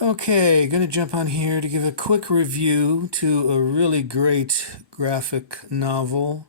Okay, going to jump on here to give a quick review to a really great graphic novel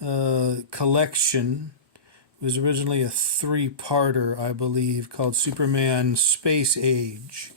collection. It was originally a three-parter, I believe, called Superman Space Age.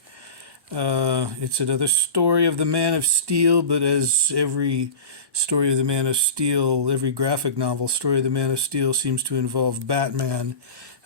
It's another story of the Man of Steel, but as every story of the Man of Steel, every graphic novel story of the Man of Steel seems to involve Batman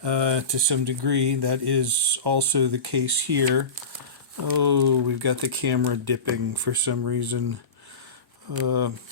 to some degree. That is also the case here. Oh, we've got the camera dipping for some reason.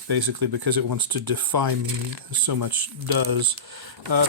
Basically because it wants to defy me, as so much does.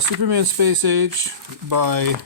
Superman Space Age by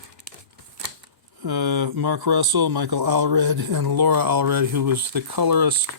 Mark Russell, Michael Allred, and Laura Allred, who was the colorist.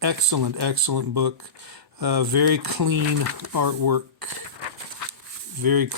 Excellent book. Very clean artwork. Very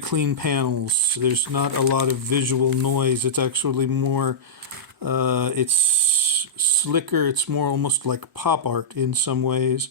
clean panels. There's not a lot of visual noise. It's actually more, it's slicker. It's more almost like pop art in some ways.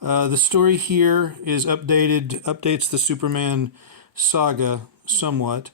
The story here is updates the Superman saga somewhat.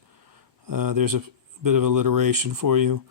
There's a bit of alliteration for you.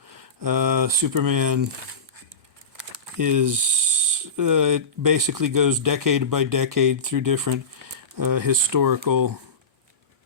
Superman is, it basically goes decade by decade through different historical.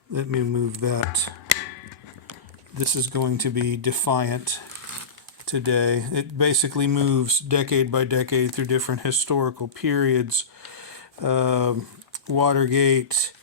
Let me move that. This is going to be defiant today. It basically moves decade by decade through different historical periods. Watergate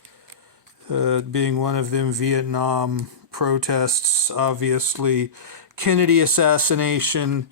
being one of them, Vietnam protests, obviously, Kennedy assassination,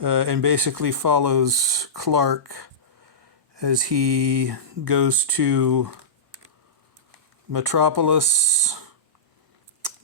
and basically follows Clark as he goes to Metropolis,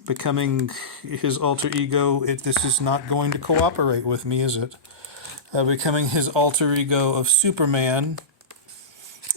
becoming his alter ego. This is not going to cooperate with me, is it? Becoming his alter ego of Superman,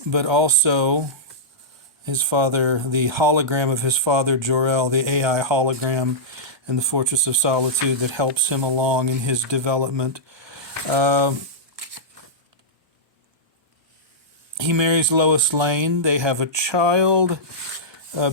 but also his father, the hologram of his father, Jor-El, the AI hologram in the Fortress of Solitude that helps him along in his development. He marries Lois Lane. They have a child.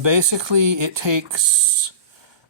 Basically, it takes...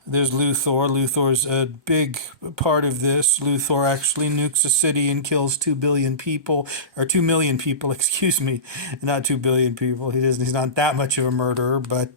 There's Luthor. Luthor's a big part of this. Luthor actually nukes a city and kills 2 billion people, or 2 million people, excuse me, not 2 billion people. He's not that much of a murderer, but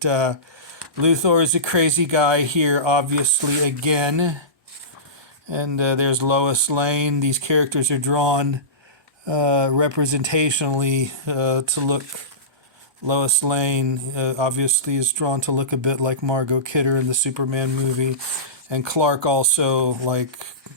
Luthor is a crazy guy here, obviously, again. And there's Lois Lane. These characters are drawn representationally to look... Lois Lane obviously is drawn to look a bit like Margot Kidder in the Superman movie, and Clark also like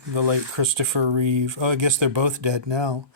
the late Christopher Reeve. Oh, I guess they're both dead now.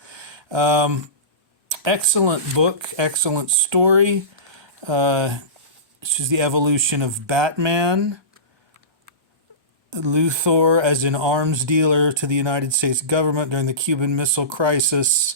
Excellent book, excellent story. This is the evolution of Batman. Luthor as an arms dealer to the United States government during the Cuban Missile Crisis.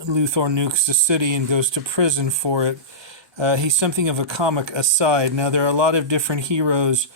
Luthor nukes the city and goes to prison for it. He's something of a comic aside. Now, there are a lot of different heroes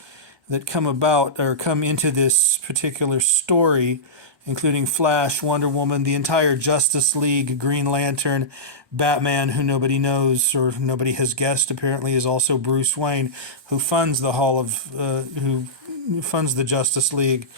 that come about or come into this particular story, including Flash, Wonder Woman, the entire Justice League, Green Lantern, Batman, who nobody knows or nobody has guessed apparently is also Bruce Wayne, who funds the who funds the Justice League.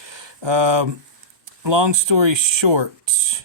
Long story short,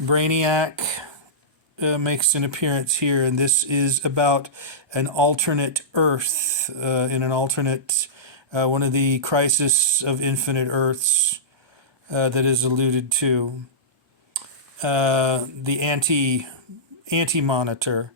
Brainiac makes an appearance here, and this is about an alternate Earth, in an alternate, one of the Crisis of Infinite Earths that is alluded to. The Anti-Monitor,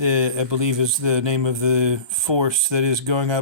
I believe, is the name of the force that is going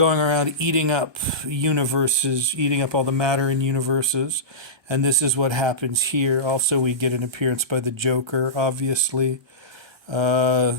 around eating up universes, eating up all the matter in universes. And this is what happens here. Also, we get an appearance by the Joker, obviously. And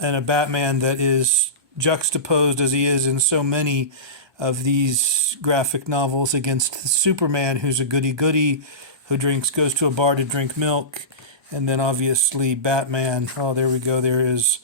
a Batman that is juxtaposed, as he is in so many of these graphic novels, against Superman, who's a goody-goody, who goes to a bar to drink milk. And then, obviously, Batman. Oh, there we go. There is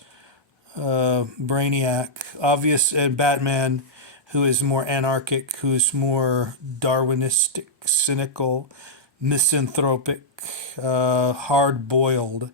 Brainiac. And Batman, who is more anarchic, who is more Darwinistic, cynical, misanthropic, hard-boiled,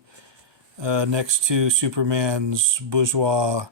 next to Superman's bourgeois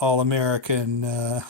all American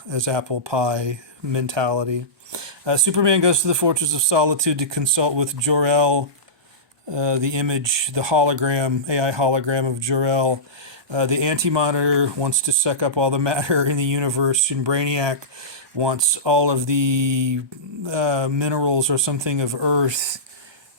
as apple pie mentality. Superman goes to the Fortress of Solitude to consult with Jor-El, the image, the hologram, AI hologram of Jor-El. The Anti-Monitor wants to suck up all the matter in the universe, and Brainiac wants all of the minerals or something of Earth.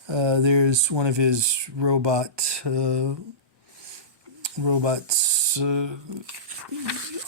There's one of his robots,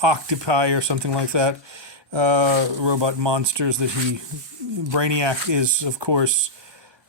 octopi or something like that, robot monsters that he. Brainiac is, of course,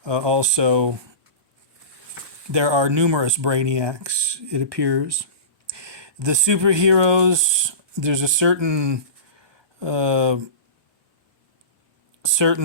also. There are numerous Brainiacs, it appears. The superheroes, there's a certain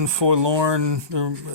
forlorn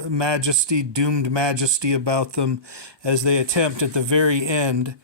majesty, doomed majesty about them as they attempt at the very end.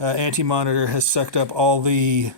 Anti-Monitor has sucked up all the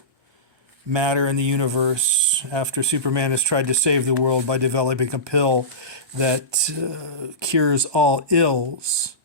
matter in the universe after Superman has tried to save the world by developing a pill that cures all ills,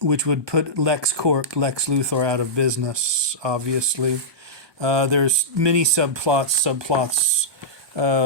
which would put Lex Luthor, out of business, obviously. There's many subplots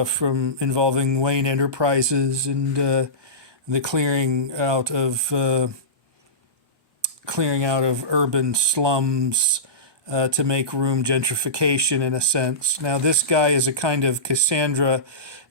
from involving Wayne Enterprises and the clearing out of urban slums to make room, gentrification in a sense. Now, this guy is a kind of Cassandra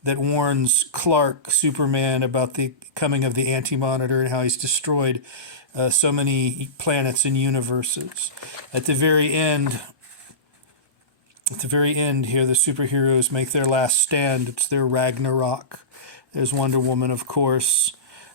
that warns Clark, Superman, about the coming of the Anti-Monitor and how he's destroyed so many planets and universes. At the very end here, the superheroes make their last stand. It's their Ragnarok. There's Wonder Woman, of course.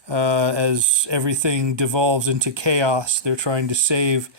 As everything devolves into chaos, they're trying to save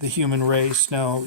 the human race. Now,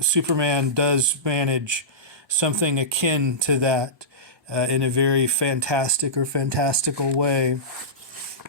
Superman does manage something akin to that in a very fantastical way.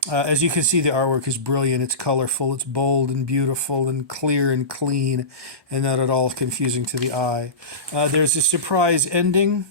As you can see, the artwork is brilliant. It's colorful, it's bold and beautiful and clear and clean, and not at all confusing to the eye. There's a surprise ending.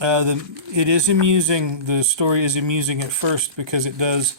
It is amusing. The story is amusing at first because it does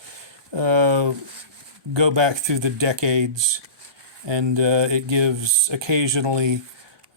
go back through the decades, and it gives occasionally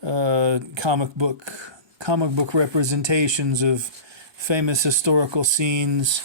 comic book representations of famous historical scenes.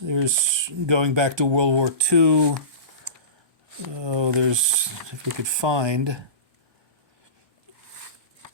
There's going back to World War II. There's, if we could find,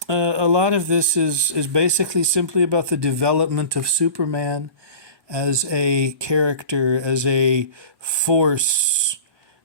a lot of this is basically simply about the development of Superman as a character, as a force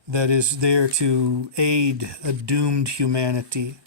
that is there to aid a doomed humanity.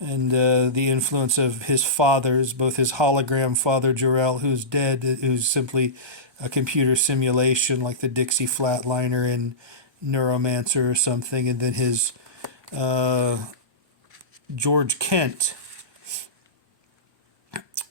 And the influence of his fathers, both his hologram father, Jor-El, who's dead, who's simply a computer simulation like the Dixie Flatliner in Neuromancer or something, and then his George Kent,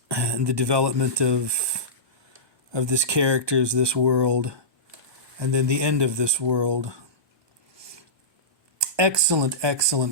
and the development of this character's, this world, and then the end of this world. Excellent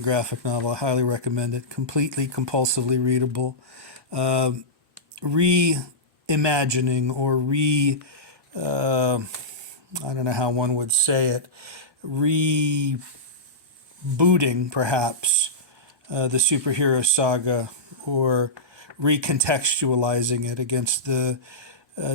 graphic novel. I highly recommend it. Completely, compulsively readable. Reimagining or I don't know how one would say it, rebooting perhaps the superhero saga, or recontextualizing it against the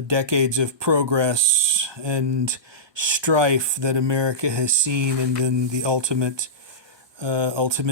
decades of progress and strife that America has seen, and then the ultimate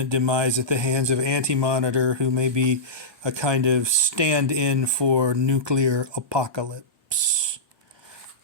demise at the hands of Anti-Monitor, who may be a kind of stand-in for nuclear apocalypse.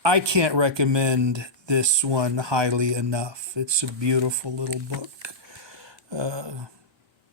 I can't recommend this one highly enough. It's a beautiful little book.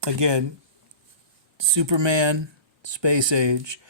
Again, Superman, Space Age,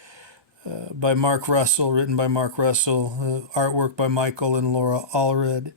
by Mark Russell, written by Mark Russell, artwork by Michael and Laura Allred.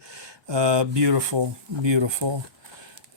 Beautiful.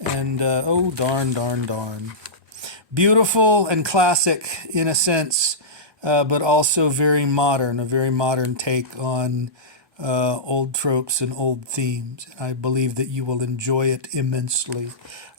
And, oh, darn. Beautiful and classic in a sense, but also very modern, a very modern take on old tropes and old themes. I believe that you will enjoy it immensely.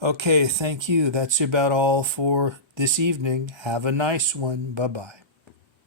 Okay, thank you. That's about all for this evening. Have a nice one. Bye-bye.